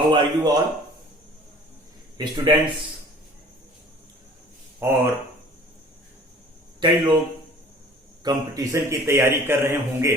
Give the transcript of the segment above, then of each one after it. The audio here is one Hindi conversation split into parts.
How are you all students. और कई लोग कंपटीशन की तैयारी कर रहे होंगे,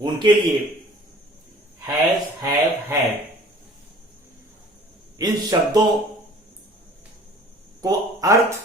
उनके लिए हैज, हैव, हैड इन शब्दों को अर्थ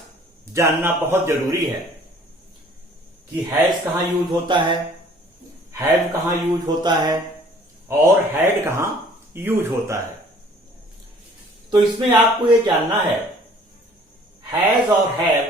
जानना बहुत जरूरी है कि हैज कहां यूज होता है, हैव कहां यूज होता है और हैड कहां यूज होता है। तो इसमें आपको यह जानना है हैज और हैव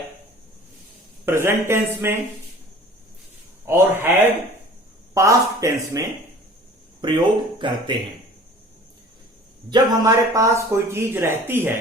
प्रेजेंट टेंस में और हैड पास्ट टेंस में प्रयोग करते हैं। जब हमारे पास कोई चीज रहती है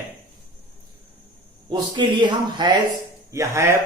उसके लिए हम हैज या हैव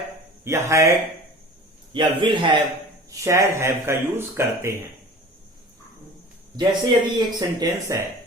या हैड या विल हैव, शैल हैव का यूज करते हैं। जैसे यदि एक सेंटेंस है,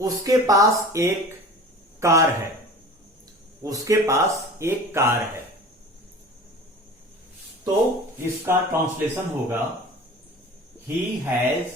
उसके पास एक कार है, उसके पास एक कार है, तो इसका ट्रांसलेशन होगा ही हैज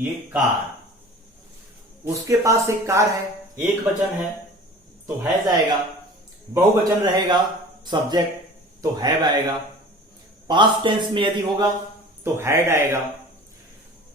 ए कार। उसके पास एक कार है, एक वचन है तो हैज आएगा, बहुवचन रहेगा सब्जेक्ट तो हैव आएगा, पास्ट टेंस में यदि होगा तो हैड आएगा।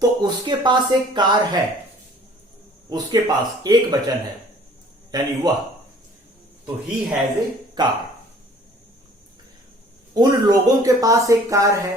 तो उसके पास एक कार है, उसके पास एक वचन है यानी वह, तो ही हैज ए कार। उन लोगों के पास एक कार है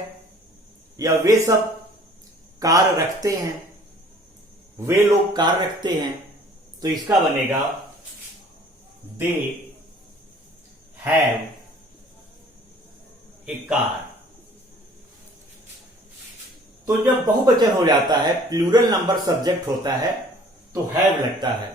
या वे सब कार रखते हैं, वे लोग कार रखते हैं, तो इसका बनेगा दे हैव ए कार। तो जब बहुवचन हो जाता है, प्लूरल नंबर सब्जेक्ट होता है तो हैव लगता है,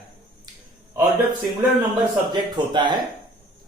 और जब सिंगुलर नंबर सब्जेक्ट होता है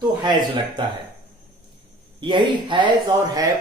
तो हैज लगता है। यही हैज और हैव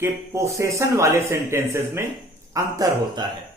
के पोसेशन वाले सेंटेंसेस में अंतर होता है।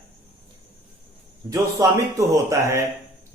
जो स्वामित्व होता है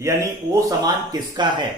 यानी वो सामान किसका है,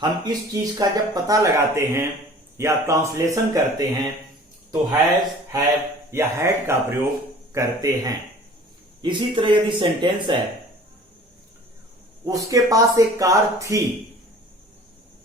हम इस चीज का जब पता लगाते हैं या ट्रांसलेशन करते हैं तो हैज, हैव या हैड का प्रयोग करते हैं। इसी तरह यदि सेंटेंस है उसके पास एक कार थी,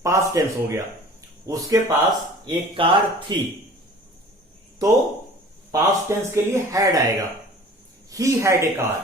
पास्ट टेंस हो गया, उसके पास एक कार थी, तो पास्ट टेंस के लिए हैड आएगा, he had a car,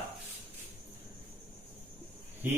he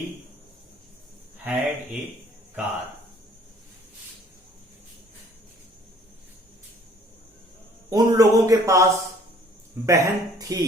had a car. उन लोगों के पास बहन थी,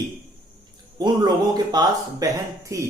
उन लोगों के पास बहन थी,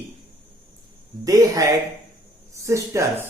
they had sisters,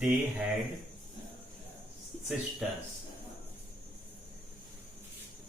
they had sisters.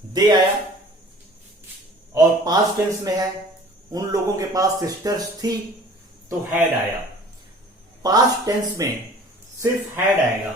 दे आया और पास्ट टेंस में है, उन लोगों के पास सिस्टर्स थी तो हैड आया। पास्ट टेंस में सिर्फ हैड आएगा,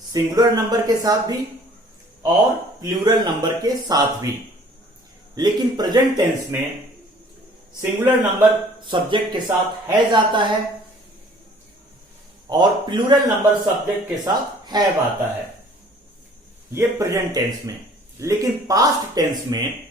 सिंगुलर नंबर के साथ भी और प्लूरल नंबर के साथ भी। लेकिन प्रेजेंट टेंस में सिंगुलर नंबर सब्जेक्ट के साथ हैज आता है और प्लूरल नंबर सब्जेक्ट के साथ हैव आता है, ये प्रेजेंट टेंस में। लेकिन पास्ट टेंस में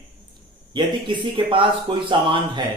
यदि किसी के पास कोई सामान है,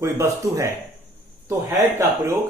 कोई वस्तु है, तो हैड का प्रयोग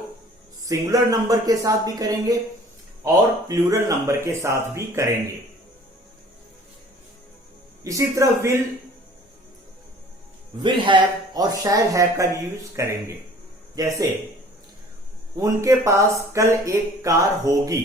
सिंगुलर नंबर के साथ भी करेंगे और प्लूरल नंबर के साथ भी करेंगे। इसी तरह विल हैव और शैल हैव का यूज करेंगे। जैसे उनके पास कल एक कार होगी,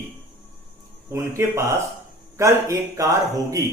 उनके पास कल एक कार होगी,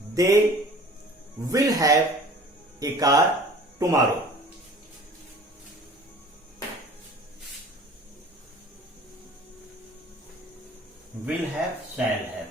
they will have a car tomorrow. Will have, shall have.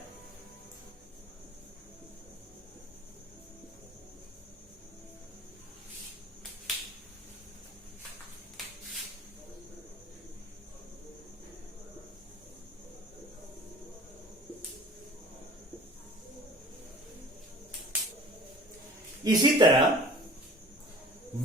इसी तरह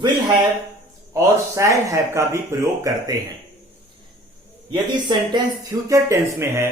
विल हैव और शैल हैव का भी प्रयोग करते हैं। यदि सेंटेंस फ्यूचर टेंस में है,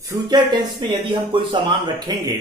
फ्यूचर टेंस में यदि हम कोई सामान रखेंगे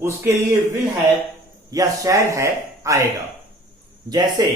उसके लिए विल हैव या शैल है आएगा। जैसे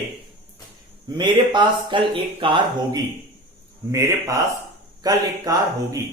मेरे पास कल एक कार होगी, मेरे पास कल एक कार होगी,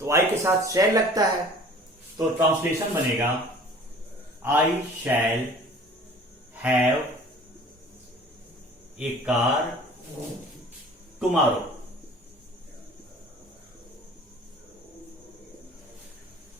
तो आई के साथ शैल लगता है, तो ट्रांसलेशन बनेगा I shall have a car tomorrow.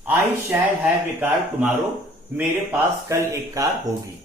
I shall have a car tomorrow, मेरे पास कल एक कार होगी।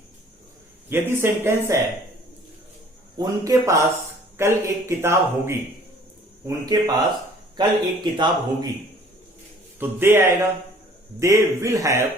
यदि सेंटेंस है उनके पास कल एक किताब होगी, उनके पास कल एक किताब होगी, तो दे आएगा, they will have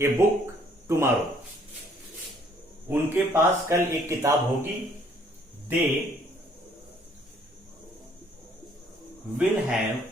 a book tomorrow. उनके पास कल एक किताब होगी, they will have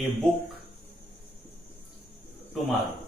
a book tomorrow.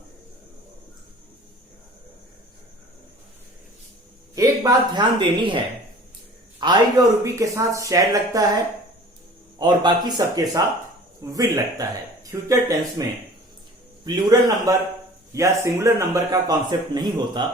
एक बात ध्यान देनी है, आई और बी के साथ शैल लगता है और बाकी सबके साथ विल लगता है। फ्यूचर टेंस में प्लूरल नंबर या सिंगुलर नंबर का कॉन्सेप्ट नहीं होता।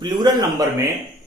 प्लूरल नंबर में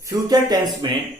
फ्यूचर टेंस में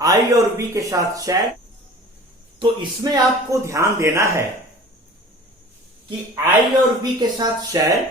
आई और बी के साथ शैल। तो इसमें आपको ध्यान देना है कि आई और बी के साथ शैल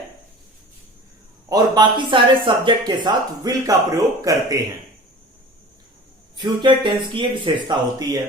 और बाकी सारे सब्जेक्ट के साथ विल का प्रयोग करते हैं। फ्यूचर टेंस की एक विशेषता होती है,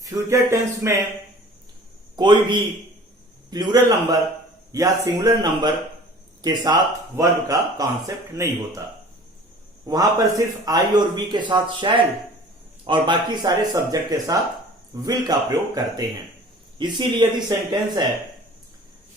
फ्यूचर टेंस में कोई भी प्लूरल नंबर या सिंगुलर नंबर के साथ वर्ब का कॉन्सेप्ट नहीं होता। वहां पर सिर्फ आई और बी के साथ शैल और बाकी सारे सब्जेक्ट के साथ विल का प्रयोग करते हैं। इसीलिए यदि सेंटेंस है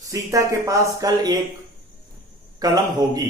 सीता के पास कल एक कलम होगी,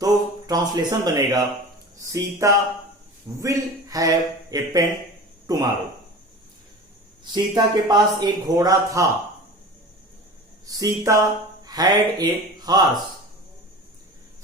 तो ट्रांसलेशन बनेगा Sita will have a pen tomorrow. Sita के पास एक घोड़ा था, Sita had a horse.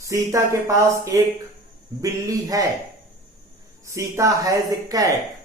Sita के पास एक बिल्ली है, सीता हैज ए कैट।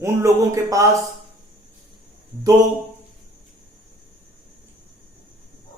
उन लोगों के पास दो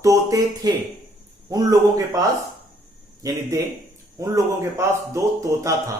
तोते थे, उन लोगों के पास यानी दे, उन लोगों के पास दो तोता था।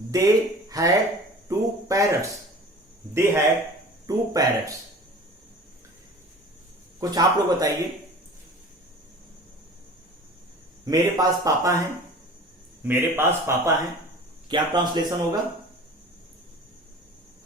They had two parrots, they had two parrots. कुछ आप लोग बताइए, मेरे पास पापा हैं, मेरे पास पापा हैं, क्या ट्रांसलेशन होगा?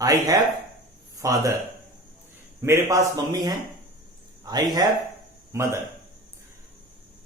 I have father. मेरे पास मम्मी है, आई हैव मदर।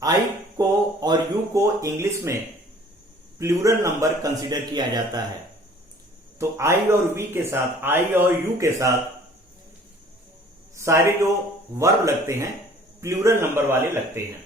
आई को और यू को इंग्लिश में प्लूरल नंबर कंसीडर किया जाता है। तो आई और वी के साथ, आई और यू के साथ सारे जो वर्ब लगते हैं प्लूरल नंबर वाले लगते हैं।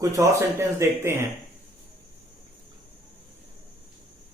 कुछ और सेंटेंस देखते हैं।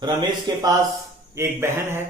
रमेश के पास एक बहन है,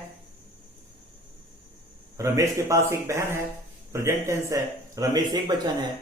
रमेश के पास एक बहन है, प्रेजेंट टेंस है, रमेश एक वचन है,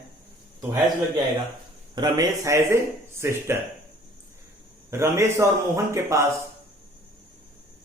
तो हैज लग जाएगा। Ramesh has a sister. Ramesh और मोहन के पास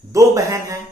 दो बहन हैं,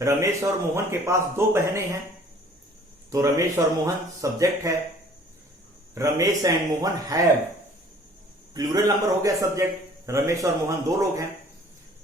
रमेश और मोहन के पास दो बहनें हैं, तो रमेश और मोहन सब्जेक्ट है। Ramesh and Mohan have, plural number हो गया सब्जेक्ट, रमेश और मोहन दो लोग हैं,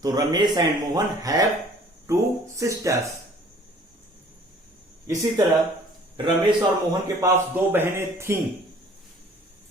तो Ramesh and Mohan have two sisters. इसी तरह रमेश और मोहन के पास दो बहनें थीं,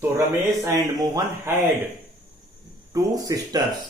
तो Ramesh and Mohan had two sisters.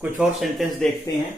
कुछ और सेंटेंस देखते हैं।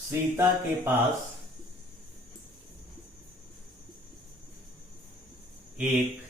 सीता के पास एक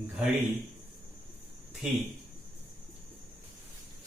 घड़ी थी।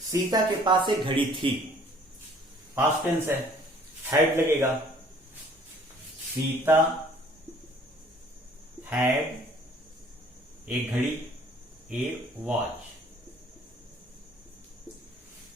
सीता के पास एक घड़ी थी, पास्ट टेंस है, हैड लगेगा। सीता हैड एक घड़ी, a watch.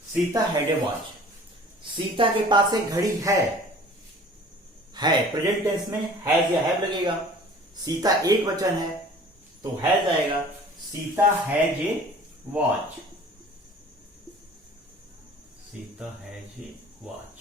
Sita had a watch. Sita के पास एक घड़ी है प्रेजेंट टेंस में हैज या हैव लगेगा। सीता एक वचन है तो हैज आएगा, Sita has a watch. Sita has a watch.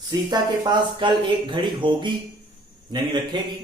Sita के पास कल एक घड़ी होगी यानी रखेगी।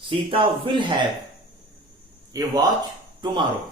Sita will have a watch tomorrow.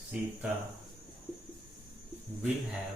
Sita will have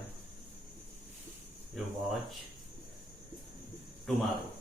a watch tomorrow.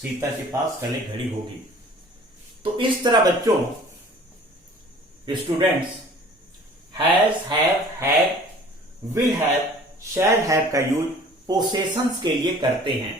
Sita के पास कल एक घड़ी होगी। तो इस तरह बच्चों students has, have, had, will have, shall have का यूज पोसेशंस के लिए करते हैं।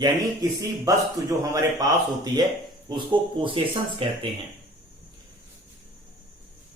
यानी किसी वस्तु जो हमारे पास होती है उसको पोसेशंस कहते हैं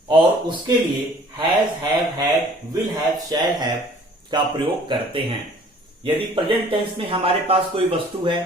और उसके लिए has, have, had, will have, shall have का प्रयोग करते हैं। यदि प्रेजेंट टेंस में हमारे पास कोई वस्तु है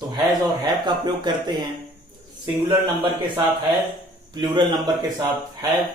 तो हैज और हैव का प्रयोग करते हैं। सिंगुलर नंबर के साथ हैज, प्लूरल नंबर के साथ हैव।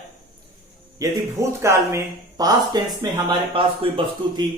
यदि भूतकाल में पास्ट टेंस में हमारे पास कोई वस्तु थी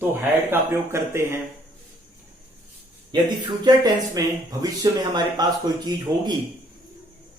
तो हैड का प्रयोग करते हैं। यदि फ्यूचर टेंस में भविष्य में हमारे पास कोई चीज होगी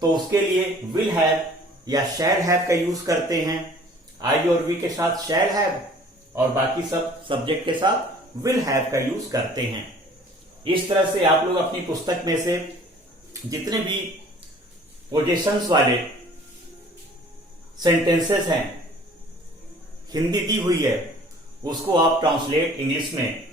तो उसके लिए विल हैव या शैल हैव का यूज करते हैं। आई और वी के साथ शैल हैव और बाकी सब सब्जेक्ट के साथ विल हैव का यूज करते हैं। इस तरह से आप लोग अपनी पुस्तक में से जितने भी पोजेशंस वाले सेंटेंसेस हैं हिंदी दी हुई है उसको आप ट्रांसलेट इंग्लिश में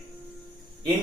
इन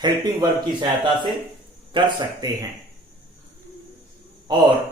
हेल्पिंग वर्ब की सहायता से कर सकते हैं और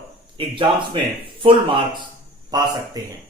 एग्जाम्स में फुल मार्क्स पा सकते हैं।